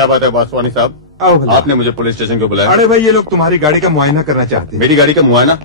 क्या बात है वासवानी साहब? आओ भला। आपने मुझे पुलिस स्टेशन क्यों बुलाया? अरे भाई ये लोग तुम्हारी गाड़ी का मुआयना करना चाहते हैं। मेरी गाड़ी का मुआयना?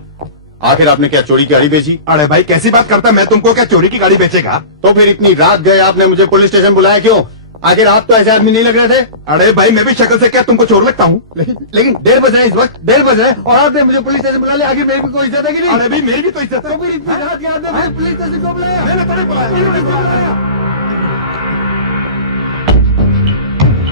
आखिर आपने क्या चोरी की गाड़ी बेची? अरे भाई कैसी बात करता, मैं तुमको क्या चोरी की गाड़ी बेचेगा? तो फिर इतनी रात गए आपने मुझे पुलिस स्टेशन बुलाया क्यों? आखिर आप तो ऐसे आदमी नहीं लग रहे थे। अरे भाई मैं भी शक्ल से क्या तुमको चोर लगता हूँ? लेकिन 1:30 बज रहे हैं इस वक्त, 1:30 बज रहे हैं और आपने मुझे पुलिस स्टेशन बुला लिया। आखिर मेरी भी कोई इज्जत है कि नहीं? अरे भाई मेरी भी तो इज्जत है। तो फिर इतनी रात के आपने मुझे पुलिस स्टेशन क्यों बुलाया? मैंने तो नहीं बुलाया।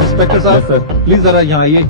इंस्पेक्टर साहब प्लीज जरा यहाँ आइए।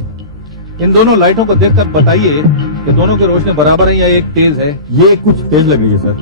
इन दोनों लाइटों को देखकर बताइए कि दोनों की रोशनी बराबर है या एक तेज है? ये कुछ तेज लग रही है सर।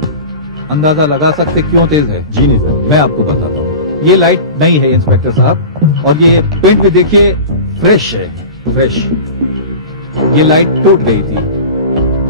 अंदाजा लगा सकते क्यों तेज है? जी नहीं सर। मैं आपको बताता हूँ। ये लाइट नई है इंस्पेक्टर साहब, और ये पेंट भी देखिए फ्रेश है, फ्रेश। ये लाइट टूट गई थी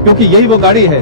क्योंकि यही वो गाड़ी है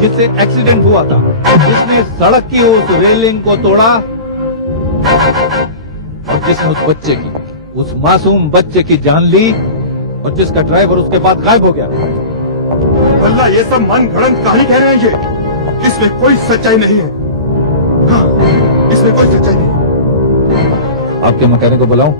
जिससे एक्सीडेंट हुआ था, जिसने सड़क की उस रेलिंग को तोड़ा और जिसने उस बच्चे की, उस मासूम बच्चे की जान ली, और जिसका ड्राइवर उसके बाद गायब हो गया। अल्लाह ये सब मन गढ़ंत कहानी कह रहे हैं ये। इसमें कोई सच्चाई नहीं है। हाँ, इसमें कोई सच्चाई नहीं है। आपके मैकेनिक को बुलाऊं?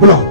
बुलाओ।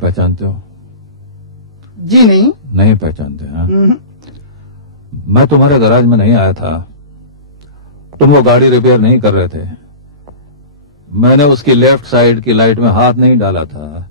पहचानते हो? जी नहीं। नहीं पहचानते? हाँ, मैं तुम्हारे गैराज में नहीं आया था। तुम वो गाड़ी रिपेयर नहीं कर रहे थे। मैंने उसकी लेफ्ट साइड की लाइट में हाथ नहीं डाला था।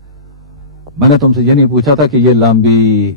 मैंने तुमसे ये नहीं पूछा था कि ये लांबी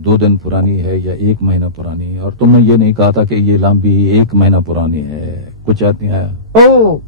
2 दिन पुरानी है या 1 महीना पुरानी, और तुमने ये नहीं कहा था कि ये लांबी 1 महीना पुरानी है। कुछ याद नहीं आया? ओह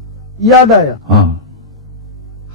याद आया। हाँ,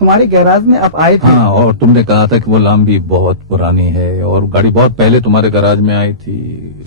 हमारे गैराज में आप आए थे। हाँ, और तुमने कहा था कि वो लांबी बहुत पुरानी है और गाड़ी बहुत पहले तुम्हारे गैराज में आई थी।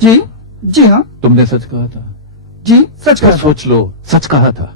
जी जी हाँ। तुमने सच कहा था? जी सच कहा। सोच लो, सच कहा था।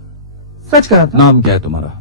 सच कहा था। नाम क्या है तुम्हारा?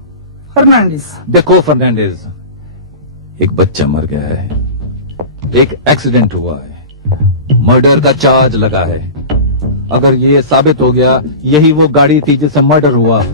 फर्नांडिस। देखो फर्नांडिस, एक बच्चा मर गया है, एक एक्सीडेंट हुआ है, मर्डर का चार्ज लगा है। अगर ये साबित हो गया यही वो गाड़ी थी जिससे मर्डर हुआ,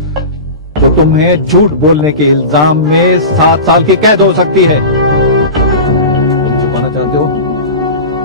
तो तुम्हें झूठ बोलने के इल्जाम में 7 साल की कैद हो सकती है। तुम छुपाना चाहते हो?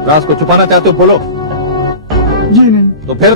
राज को छुपाना चाहते हो? बोलो। जी नहीं। तो फिर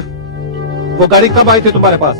वो गाड़ी कब आई थी तुम्हारे पास?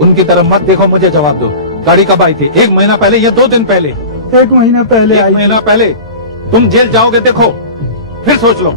उनकी तरफ मत देखो, मुझे जवाब दो। गाड़ी कब आई थी? 1 महीना पहले या 2 दिन पहले? 1 महीना पहले। 1 महीना पहले। तुम जेल जाओगे, देखो, फिर सोच लो।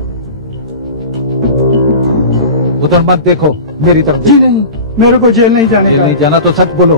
उधर मत देखो, मेरी तरफ। जी नहीं, मेरे को जेल नहीं जाने जेल का। नहीं जाना तो सच बोलो।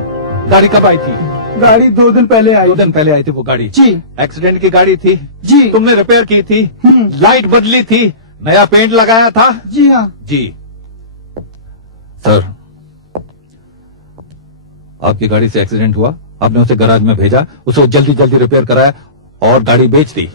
गाड़ी कब आई थी? गाड़ी 2 दिन पहले आई। 2 दिन पहले आई थी वो गाड़ी? जी। एक्सीडेंट की गाड़ी थी? जी। तुमने रिपेयर की थी? लाइट बदली थी? नया पेंट लगाया था? जी हाँ। जी। सर, आपकी गाड़ी से एक्सीडेंट हुआ, आपने उसे गैराज में भेजा, उसे जल्दी जल्दी रिपेयर कराया और गाड़ी बेच दी।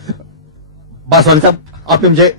बासवानी साहब, आपने मुझे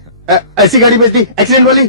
ऐसी गाड़ी बेच दी, एक्सीडेंट वाली?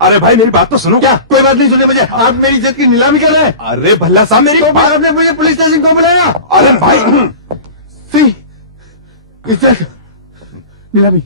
अरे भाई मेरी बात तो सुनो। क्या कोई बात नहीं सुने मुझे? आप मेरी इज्जत की नीलामी कर रहे हैं। अरे भल्ला साहब मेरी तो बात। आपने मुझे पुलिस स्टेशन क्यों बुलाया? अरे भाई इज्जत नीलामी।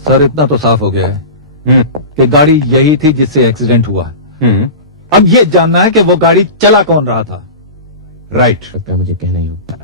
सर, इतना तो साफ हो गया है कि गाड़ी यही थी जिससे एक्सीडेंट हुआ। अब ये जानना है कि वो गाड़ी चला कौन रहा था। राइट। लगता है मुझे कहना ही होगा,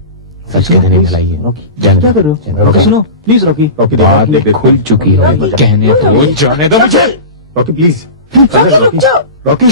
सच कहने नहीं भलाई है। क्या कर रहे हो? रॉकी सुनो प्लीज। रॉकी बात खुल चुकी है, कहने दो, जाने दो मुझे। Rocky please. रॉकी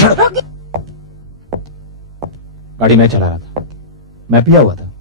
गाड़ी मैं चला रहा था, मैं पिया हुआ था,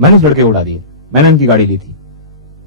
मैंने उस लड़के को उड़ा दिए, मैंने उनकी गाड़ी ली थी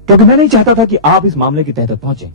क्योंकि मैं नहीं चाहता था कि आप इस मामले की तह तक पहुंचे।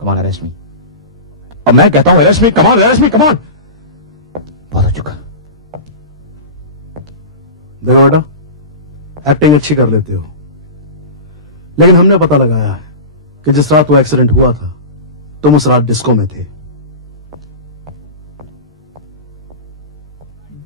कम ऑन अरेस्ट मी। अब मैं कहता हूं arrest me, come on arrest me, come on. बहुत हो चुका। देखो बेटा, एक्टिंग अच्छी कर लेते हो, लेकिन हमने पता लगाया है कि जिस रात वो एक्सीडेंट हुआ था तुम उस रात डिस्को में थे।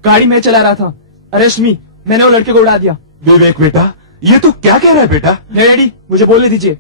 गाड़ी मैं चला रहा था। अरेस्ट मी, मैंने वो लड़के को उड़ा दिया। विवेक बेटा, ये तू क्या कह रहा है बेटा? नहीं डैडी, मुझे बोलने दीजिए।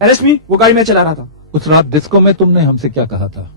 अरेस्ट मी, वो गाड़ी मैं चला रहा था। उस रात डिस्को में तुमने हमसे क्या कहा था?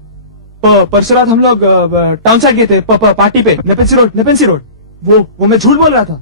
परसों रात हम लोग टाउन साइड गए थे पार्टी पे, नेपेंसी रोड। वो मैं झूठ बोल रहा था।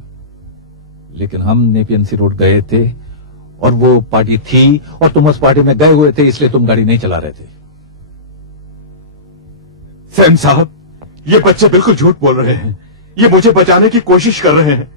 लेकिन हम नेपियंसी रोड गए थे और वो पार्टी थी और तुम उस पार्टी में गए हुए थे, इसलिए तुम गाड़ी नहीं चला रहे थे। सैम साहब, ये बच्चे बिल्कुल झूठ बोल रहे हैं। ये मुझे बचाने की कोशिश कर रहे हैं।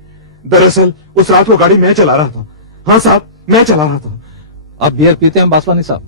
दरअसल उस रात वो गाड़ी मैं चला रहा था। हाँ साहब, मैं चला रहा था। आप बियर पीते हैं बासवानी साहब?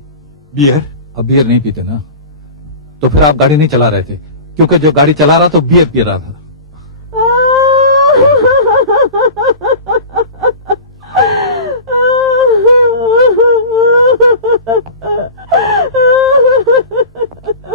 बियर? अब बियर नहीं पीते ना, तो फिर आप गाड़ी नहीं चला रहे थे, क्योंकि जो गाड़ी चला रहा था बियर पी रहा था।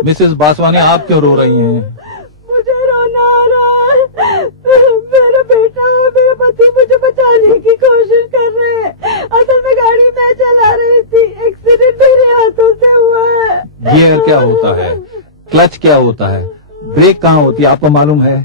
मिसेस बासवानी, आप क्यों रो रही हैं? मुझे रोना आ रहा है। मेरा बेटा और मेरा पति मुझे बचाने की कोशिश कर रहे हैं। असल में गाड़ी मैं चला रही थी, एक्सीडेंट मेरे हाथों से हुआ है। गियर क्या होता है, क्लच क्या होता है, ब्रेक कहाँ होती है, आपको मालूम है?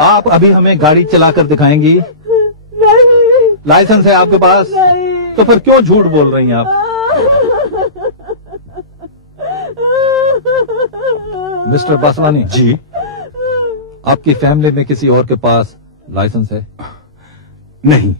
आप अभी हमें गाड़ी चलाकर दिखाएंगी? नहीं। लाइसेंस है आपके पास? नहीं। तो फिर क्यों झूठ बोल रही हैं आप? मिस्टर बासवानी जी? आपकी फैमिली में किसी और के पास लाइसेंस है? नहीं।